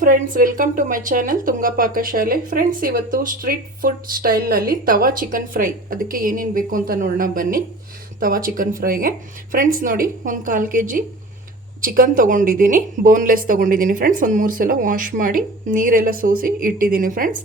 Friends, welcome to my channel Tunga Pakashale. Friends, ಇವತ್ತು street food ಸ್ಟೈಲ್ನಲ್ಲಿ tawa chicken fry ಅದಕ್ಕೆ ಏನೇನು ಬೇಕು ಅಂತ ನೋಡೋಣ ಬನ್ನಿ. ತವಾ ಚಿಕನ್ ಫ್ರೈಗೆ ಫ್ರೆಂಡ್ಸ್ ನೋಡಿ, ಒಂದು 1/4 kg ಚಿಕನ್ ತೊಗೊಂಡಿದ್ದೀನಿ. ಬೋನ್ಲೆಸ್ ತೊಗೊಂಡಿದ್ದೀನಿ ಫ್ರೆಂಡ್ಸ್. ಒಂದು 3 ಸಲ ವಾಶ್ ಮಾಡಿ ನೀರೆಲ್ಲ ಸೋಸಿ ಇಟ್ಟಿದ್ದೀನಿ ಫ್ರೆಂಡ್ಸ್.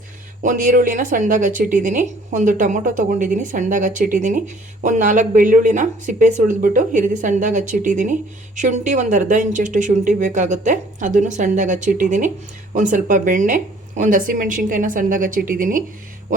ಒಂದು ಈರುಳ್ಳಿನ ಸಣ್ಣದಾಗಿ ಹಚ್ಚಿಟ್ಟಿದ್ದೀನಿ. ಒಂದು ಟೊಮೊಟೊ ತೊಗೊಂಡಿದ್ದೀನಿ, ಸಣ್ಣದಾಗಿ ಹಚ್ಚಿಟ್ಟಿದ್ದೀನಿ. ಒಂದು 4 ಬೆಳ್ಳುಳ್ಳಿನ ಸಿಪ್ಪೆ ಸುಳಿದ್ಬಿಟ್ಟು ಈ ರೀತಿ ಸಣ್ಣದಾಗಿ ಹಚ್ಚಿಟ್ಟಿದ್ದೀನಿ. ಶುಂಠಿ ಒಂದು ಅರ್ಧ ಇಂಚಷ್ಟು ಶುಂಠಿ ಬೇಕಾಗುತ್ತೆ, ಅದನ್ನು ಸಣ್ಣದಾಗಿ ಹಚ್ಚಿಟ್ಟಿದ್ದೀನಿ. ಒಂದು ಸ್ವಲ್ಪ ಬೆಣ್ಣೆ, ಒಂದು ಹಸಿಮೆಣ್ಸಿನ್ಕಾಯಿನ ಸಣ್ಣದಾಗಿ ಹಚ್ಚಿಟ್ಟಿದ್ದೀನಿ.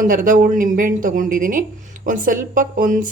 ಒಂದು ಅರ್ಧ ಹೋಳು ನಿಂಬೆಹಣ್ಣು ತೊಗೊಂಡಿದ್ದೀನಿ. ಒಂದು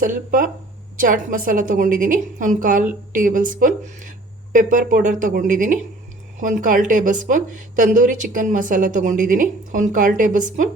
ಸ್ವಲ್ಪ ಚಾಟ್ ಮಸಾಲ ತೊಗೊಂಡಿದ್ದೀನಿ. ಒಂದು 1/4 ಟೇಬಲ್ ಸ್ಪೂನ್ ಪೆಪ್ಪರ್ ಪೌಡರ್ ತೊಗೊಂಡಿದ್ದೀನಿ. ಒಂದು 1/4 table spoon tandoori chicken masala ತೊಗೊಂಡಿದ್ದೀನಿ. ಒಂದು 1/4 ಟೇಬಲ್ ಸ್ಪೂನ್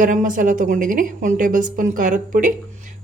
ಗರಂ ಮಸಾಲ ತೊಗೊಂಡಿದ್ದೀನಿ. 1 ಟೇಬಲ್ ಸ್ಪೂನ್ ಖಾರದ ಪುಡಿ,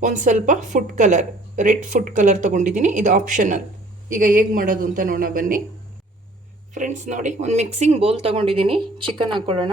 ಒಂದು ಸ್ವಲ್ಪ food colour, red food colour ತೊಗೊಂಡಿದ್ದೀನಿ. ಇದು ಆಪ್ಷನಲ್. ಈಗ ಹೇಗೆ ಮಾಡೋದು ಅಂತ ನೋಡೋಣ ಬನ್ನಿ. ಫ್ರೆಂಡ್ಸ್ ನೋಡಿ, ಒಂದು ಮಿಕ್ಸಿಂಗ್ ಬೌಲ್ ತೊಗೊಂಡಿದ್ದೀನಿ. ಚಿಕನ್ ಹಾಕ್ಕೊಳ್ಳೋಣ.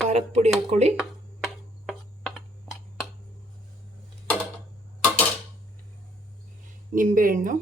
ಖಾರದ ಪುಡಿ ಹಾಕ್ಕೊಳ್ಳಿ. ನಿಂಬೆಹಣ್ಣು,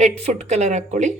ರೆಡ್ ಫುಡ್ ಕಲರ್ ಹಾಕ್ಕೊಳ್ಳಿ.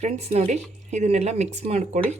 ಫ್ರೆಂಡ್ಸ್ ನೋಡಿ, ಇದನ್ನೆಲ್ಲ ಮಿಕ್ಸ್ ಮಾಡ್ಕೊಳ್ಳಿ.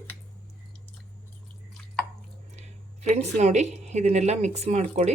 ಫ್ರೆಂಡ್ಸ್ ನೋಡಿ, ಇದನ್ನೆಲ್ಲ ಮಿಕ್ಸ್ ಮಾಡ್ಕೊಳ್ಳಿ.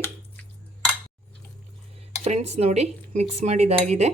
ಫ್ರೆಂಡ್ಸ್ ನೋಡಿ, ಮಿಕ್ಸ್ ಮಾಡಿದಾಗಿದೆ.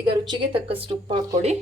ಈಗ ರುಚಿಗೆ ತಕ್ಕಷ್ಟು ಉಪ್ಪು ಹಾಕ್ಕೊಳ್ಳಿ.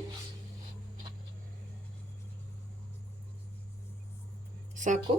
ಸಾಕು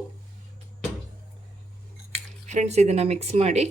ಫ್ರೆಂಡ್ಸ್, ಇದನ್ನು ಮಿಕ್ಸ್ ಮಾಡಿ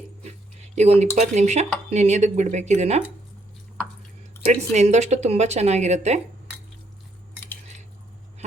ಈಗ ಒಂದು 20 ನಿಮಿಷ ನೆನೆಯೋದಕ್ಕೆ ಬಿಡಬೇಕು ಇದನ್ನು. ಫ್ರೆಂಡ್ಸ್, ನೆಂದಷ್ಟು ತುಂಬ ಚೆನ್ನಾಗಿರುತ್ತೆ.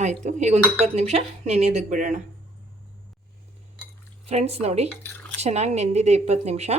ಆಯಿತು, ಈಗ ಒಂದು 20 ನಿಮಿಷ ನೆನೆಯೋದಕ್ಕೆ ಬಿಡೋಣ. ಫ್ರೆಂಡ್ಸ್ ನೋಡಿ, ಚೆನ್ನಾಗಿ ನೆಂದಿದೆ 20 ನಿಮಿಷ.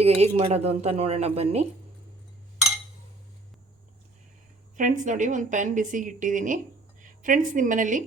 ಈಗ ಹೇಗೆ ಮಾಡೋದು ಅಂತ ನೋಡೋಣ ಬನ್ನಿ. ಫ್ರೆಂಡ್ಸ್ ನೋಡಿ, ಒಂದು ಪ್ಯಾನ್ ಬಿಸಿಗೆ ಇಟ್ಟಿದ್ದೀನಿ. ಫ್ರೆಂಡ್ಸ್, ನಿಮ್ಮ ಮನೇಲಿ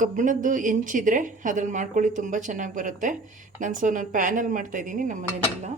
ಕಬ್ಬಿಣದ್ದು ಹೆಂಚಿದ್ರೆ ಅದ್ರಲ್ಲಿ ಮಾಡ್ಕೊಳ್ಳಿ, ತುಂಬ ಚೆನ್ನಾಗಿ ಬರುತ್ತೆ. ನಾನು ಪ್ಯಾನಲ್ಲಿ ಮಾಡ್ತಾಯಿದ್ದೀನಿ, ನಮ್ಮ ಮನೇಲಿಲ್ಲ.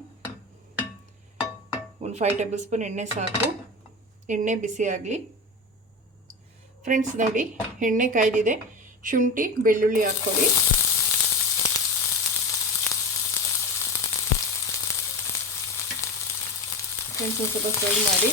ಒಂದು 5 ಟೇಬಲ್ ಸ್ಪೂನ್ ಎಣ್ಣೆ ಸಾಕು. ಎಣ್ಣೆ ಬಿಸಿ ಆಗಲಿ. ಫ್ರೆಂಡ್ಸ್ ನೋಡಿ, ಎಣ್ಣೆ ಕಾಯ್ದಿದೆ. ಶುಂಠಿ ಬೆಳ್ಳುಳ್ಳಿ ಹಾಕ್ಕೊಳ್ಳಿ. ಫ್ರೆಂಡ್ಸ್, ಒಂದು ಸ್ವಲ್ಪ ಫ್ರೈ ಮಾಡಿ.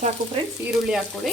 ಸಾಕು ಫ್ರೆಂಡ್ಸ್. ಈರುಳ್ಳಿ ಹಾಕ್ಕೊಳ್ಳಿ.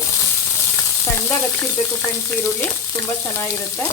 ಸಣ್ಣದಾಗಿ ಹಚ್ಚಿರಬೇಕು ಫ್ರೆಂಡ್ಸ್. ಈರುಳ್ಳಿ ತುಂಬ ಚೆನ್ನಾಗಿರುತ್ತೆ,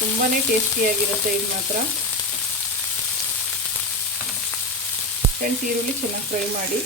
ತುಂಬಾ ಟೇಸ್ಟಿಯಾಗಿರುತ್ತೆ ಇದು ಮಾತ್ರ. ಫ್ರೆಂಡ್ಸ್, ಈರುಳ್ಳಿ ಚೆನ್ನಾಗಿ ಫ್ರೈ ಮಾಡಿ.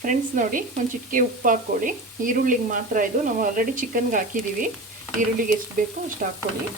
ಫ್ರೆಂಡ್ಸ್ ನೋಡಿ, ಒಂದು ಚಿಟಿಕೆ ಉಪ್ಪು ಹಾಕ್ಕೊಳ್ಳಿ. ಈರುಳ್ಳಿಗೆ ಮಾತ್ರ ಇದು, ನಾವು ಆಲ್ರೆಡಿ ಚಿಕನ್ಗೆ ಹಾಕಿದ್ದೀವಿ. ಈರುಳ್ಳಿಗೆ ಎಷ್ಟು ಬೇಕೋ ಅಷ್ಟು ಹಾಕ್ಕೊಳ್ಳಿ.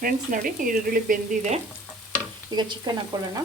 ಫ್ರೆಂಡ್ಸ್ ನೋಡಿ, ಈರುಳ್ಳಿ ಬೆಂದಿದೆ. ಈಗ ಚಿಕನ್ ಹಾಕ್ಕೊಳ್ಳೋಣ.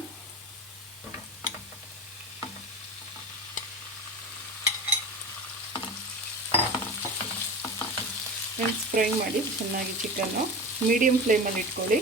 ಫ್ರೆಂಡ್ಸ್, ಫ್ರೈ ಮಾಡಿ ಚೆನ್ನಾಗಿ ಚಿಕನ್ನು. ಮೀಡಿಯಮ್ ಫ್ಲೇಮಲ್ಲಿ ಇಟ್ಕೊಳ್ಳಿ.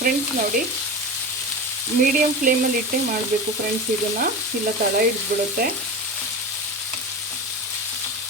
ಫ್ರೆಂಡ್ಸ್ ನೋಡಿ, ಮೀಡಿಯಮ್ ಫ್ಲೇಮಲ್ಲಿ ಇಟ್ಟೆ ಮಾಡಬೇಕು ಫ್ರೆಂಡ್ಸ್ ಇದನ್ನು, ಇಲ್ಲ ತಳ ಹಿಡಿದ್ಬಿಡುತ್ತೆ.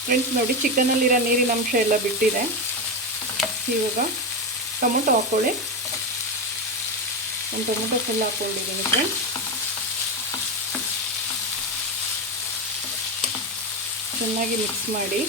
ಫ್ರೆಂಡ್ಸ್ ನೋಡಿ, ಚಿಕನಲ್ಲಿರೋ ನೀರಿನ ಅಂಶ ಎಲ್ಲ ಬಿಟ್ಟಿದೆ. ಇವಾಗ ಟೊಮೊಟೊ ಹಾಕ್ಕೊಳ್ಳಿ. ಒಂದು ಟೊಮೊಟೊ ಫುಲ್ ಹಾಕ್ಕೊಂಡಿದ್ದೀನಿ ಫ್ರೆಂಡ್ಸ್. ಚೆನ್ನಾಗಿ ಮಿಕ್ಸ್ ಮಾಡಿ.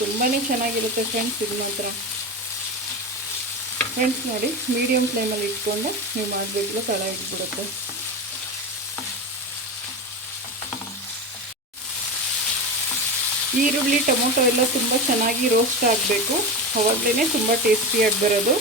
ತುಂಬಾ ಚೆನ್ನಾಗಿರುತ್ತೆ ಫ್ರೆಂಡ್ಸ್ ಇದು ಮಾತ್ರ. ಫ್ರೆಂಡ್ಸ್ ನೋಡಿ, ಮೀಡಿಯಮ್ ಫ್ಲೇಮಲ್ಲಿ ಇಟ್ಕೊಂಡು ನೀವು ಮಾಡಬೇಕು, ತಳ ಇಟ್ಬಿಡುತ್ತೆ. ಈರುಳ್ಳಿ ಟೊಮೊಟೊ ಎಲ್ಲ ತುಂಬ ಚೆನ್ನಾಗಿ ರೋಸ್ಟ್ ಆಗಬೇಕು, ಅವಾಗಲೇ ತುಂಬ ಟೇಸ್ಟಿಯಾಗಿ ಬರೋದು.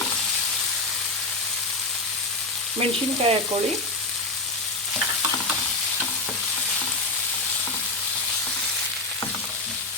ಮೆಣಸಿನ್ಕಾಯಿ ಹಾಕ್ಕೊಳ್ಳಿ.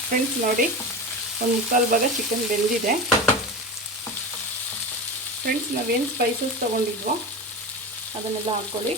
ಫ್ರೆಂಡ್ಸ್ ನೋಡಿ, ಒಂದು 3/4 ಭಾಗ ಚಿಕನ್ ಬೆಂದಿದೆ. ಫ್ರೆಂಡ್ಸ್, ನಾವೇನು ಸ್ಪೈಸಸ್ ತೊಗೊಂಡಿದ್ವೋ ಅದನ್ನೆಲ್ಲ ಹಾಕ್ಕೊಳ್ಳಿ.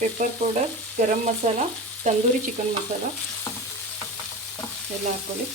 Pepper powder, garam masala, tandoori chicken masala ಎಲ್ಲ ಹಾಕ್ಕೊಳ್ಳಿ.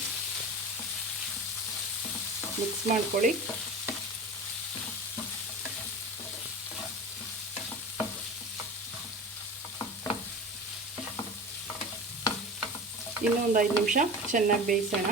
ಮಿಕ್ಸ್ ಮಾಡ್ಕೊಳ್ಳಿ. ಇನ್ನೂ ಒಂದು 5 ನಿಮಿಷ ಚೆನ್ನಾಗಿ ಬೇಯಿಸೋಣ.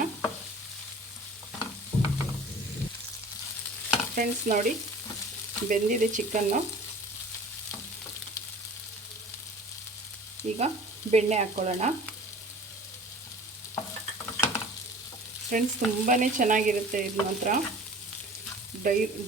ಫ್ರೆಂಡ್ಸ್ ನೋಡಿ, ಬೆಂದಿದೆ ಚಿಕನ್ನು. ಈಗ ಬೆಣ್ಣೆ ಹಾಕ್ಕೊಳ್ಳೋಣ. ಫ್ರೆಂಡ್ಸ್ ತುಂಬಾ ಚೆನ್ನಾಗಿರುತ್ತೆ ಇದು ಮಾತ್ರ.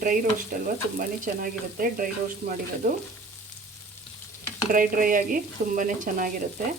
ಡ್ರೈ ರೋಸ್ಟ್ ಅಲ್ವಾ, ತುಂಬಾ ಚೆನ್ನಾಗಿರುತ್ತೆ. ಡ್ರೈ ರೋಸ್ಟ್ ಮಾಡಿರೋದು ಡ್ರೈ ಆಗಿ ತುಂಬಾ ಚೆನ್ನಾಗಿರುತ್ತೆ.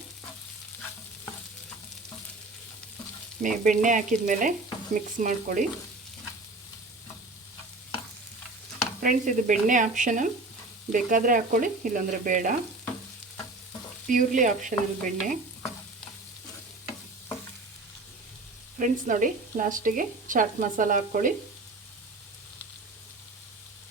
ಬೆಣ್ಣೆ ಹಾಕಿದ ಮೇಲೆ ಮಿಕ್ಸ್ ಮಾಡ್ಕೊಳ್ಳಿ. ಫ್ರೆಂಡ್ಸ್ ಇದು ಬೆಣ್ಣೆ ಆಪ್ಷನಲ್, ಬೇಕಾದರೆ ಹಾಕ್ಕೊಳ್ಳಿ, ಇಲ್ಲಾಂದರೆ ಬೇಡ. ಪ್ಯೂರ್ಲಿ ಆಪ್ಷನಲ್ ಬೆಣ್ಣೆ. ಫ್ರೆಂಡ್ಸ್ ನೋಡಿ, ಲಾಸ್ಟಿಗೆ ಚಾಟ್ ಮಸಾಲ ಹಾಕ್ಕೊಳ್ಳಿ,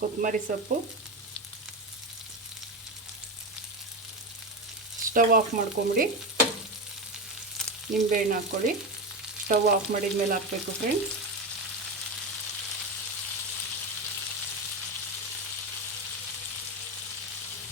ಕೊತ್ತಂಬರಿ ಸೊಪ್ಪು. ಸ್ಟವ್ ಆಫ್ ಮಾಡ್ಕೊಂಬಿಡಿ. ನಿಂಬೆಹಣ್ಣು ಹಾಕ್ಕೊಳ್ಳಿ. ಸ್ಟವ್ ಆಫ್ ಮಾಡಿದ ಮೇಲೆ ಹಾಕಬೇಕು ಫ್ರೆಂಡ್ಸ್.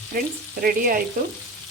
ಫ್ರೆಂಡ್ಸ್ ರೆಡಿ ಆಯಿತು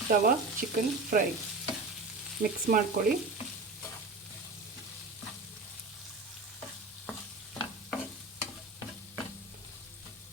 ತವಾ ಚಿಕನ್ ಫ್ರೈ. ಮಿಕ್ಸ್ ಮಾಡ್ಕೊಳ್ಳಿ.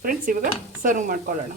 ಫ್ರೆಂಡ್ಸ್ ಇವಾಗ ಸರ್ವ್ ಮಾಡ್ಕೊಳ್ಳೋಣ.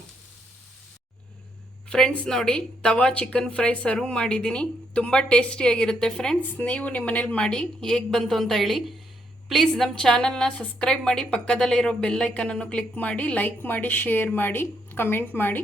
ಫ್ರೆಂಡ್ಸ್ ನೋಡಿ, ತವಾ ಚಿಕನ್ ಫ್ರೈ ಸರ್ವ್ ಮಾಡಿದ್ದೀನಿ. ತುಂಬ ಟೇಸ್ಟಿಯಾಗಿರುತ್ತೆ ಫ್ರೆಂಡ್ಸ್. ನೀವು ನಿಮ್ಮ ಮನೇಲಿ ಮಾಡಿ ಹೇಗೆ ಬಂತು ಅಂತ ಹೇಳಿ. ಪ್ಲೀಸ್ ನಮ್ಮ ಚಾನಲ್ನ ಸಬ್ಸ್ಕ್ರೈಬ್ ಮಾಡಿ, ಪಕ್ಕದಲ್ಲೇ ಇರೋ ಬೆಲ್ ಐಕನನ್ನು ಕ್ಲಿಕ್ ಮಾಡಿ, ಲೈಕ್ ಮಾಡಿ, ಶೇರ್ ಮಾಡಿ, ಕಮೆಂಟ್ ಮಾಡಿ.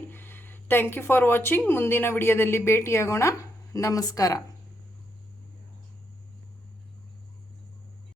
Thank you for watching. ಮುಂದಿನ ವಿಡಿಯೋದಲ್ಲಿ ಭೇಟಿಯಾಗೋಣ. ನಮಸ್ಕಾರ.